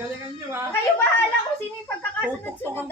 Galingan nyo ha. Kayo bahala kung sino yung pagkakasunod-sunod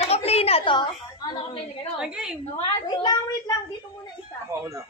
Naka-play na to? Naka-play na kayo. Game. Wait lang. Dito muna isa. Ako na.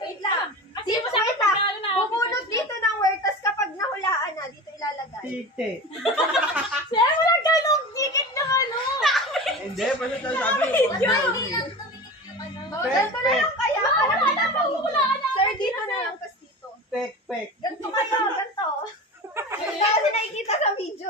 Wait lang. Kasi mo sa Wait lang. Bubunot dito ng word, tas kapag nahulaan na, dito ilalagay. Tite. Siya mo lang ganong ticket na ano. Hindi, basta sabi. Ganito na lang kaya. Sir, dito na lang, tas dito. Pek. Ganito kayo, ganito. Kasi nakikita sa video.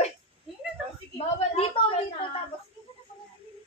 Bawal dito, tapos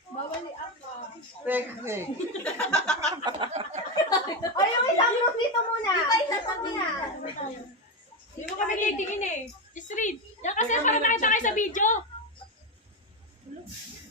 bawal i-up. Pek. O yung isang group dito muna. Hindi mo kami titingin eh. Just read. Yan kasi para nakita kayo sa video.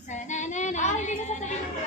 Hindi na sasabihin ko.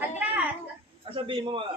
Atras. Sabihin mo mga.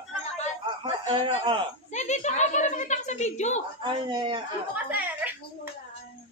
Sir, dito ka para makita ka sa video. Dito ka, sir.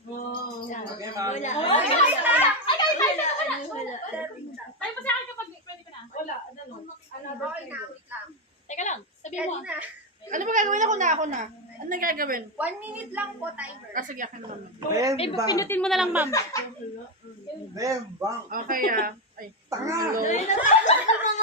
Okay, ma'am. Tayo pa sa akin kapag pwede ka na. Wala. Okay na, wait lang. Teka lang, sabihin mo. Ready na. Ano ba gagawin? Ako na. Ano gagawin? 1 minute lang po timer. Sige, akin naman. Eh, pinutin mo na lang, ma'am. Bang. Okay Ay. Tanga.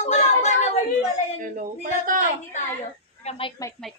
Wala naman pala yan. Hello. Nilalagay tayo. Teka, mic.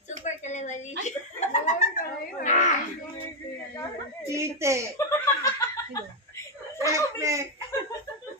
Super kalawali. Tite.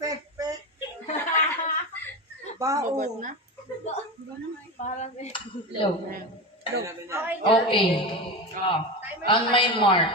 Pek. Babot Bao. na. Hello. Okay. Okay. On my mark.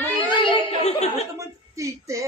Gusto mo tite?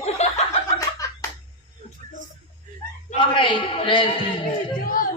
Okay. Ready.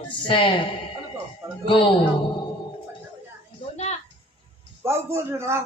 Set. Go. Go na. Bago na lang.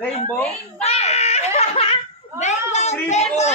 Rainbow? Rainbow.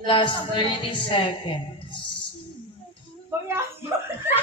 Last 30 seconds.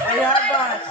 Ayabas.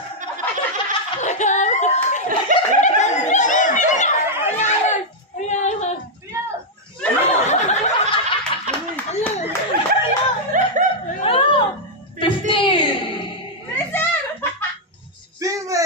Sine!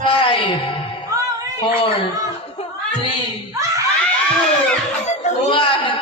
5, 4, 3, 2, 1.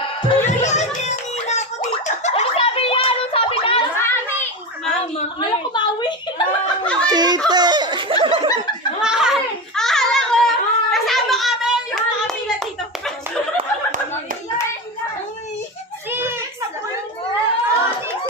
Ano sabi niya? Ano sabi niya? Mami. Akala ko bawi. Tite! Akala ko, kasama kami yung mga amiga dito. 6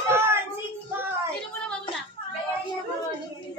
points. Sino mo naman muna?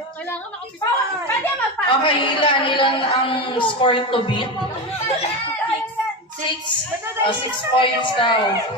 Kailangan makapisa. Pwede magpa- Okay, ilan ang score to beat? 6. 6 points daw. 6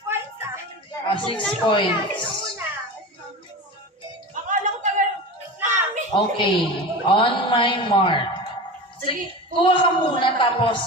points 6 points. Akala ko talaga Okay, on my mark. Sige, kuha ka muna tapos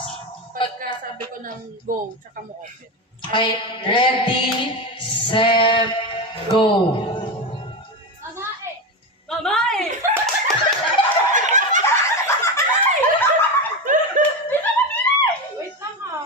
Pagkasabi ko ng go, tsaka mo open. okay, ready, set, go. Babae. Wait lang ha.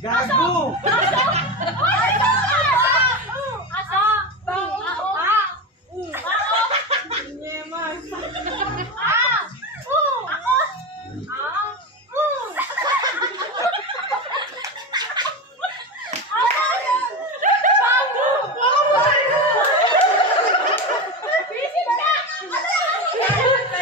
Gago!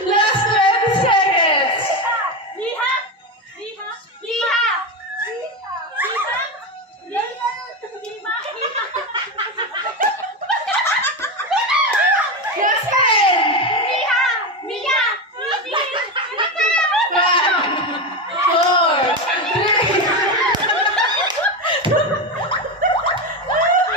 Last 20 seconds. Liha. Liha. Liha. Liha. Liha. Liha.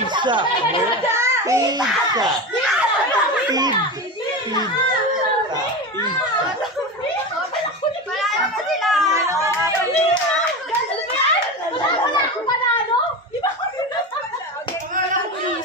Pizza. Pizza. Pizza.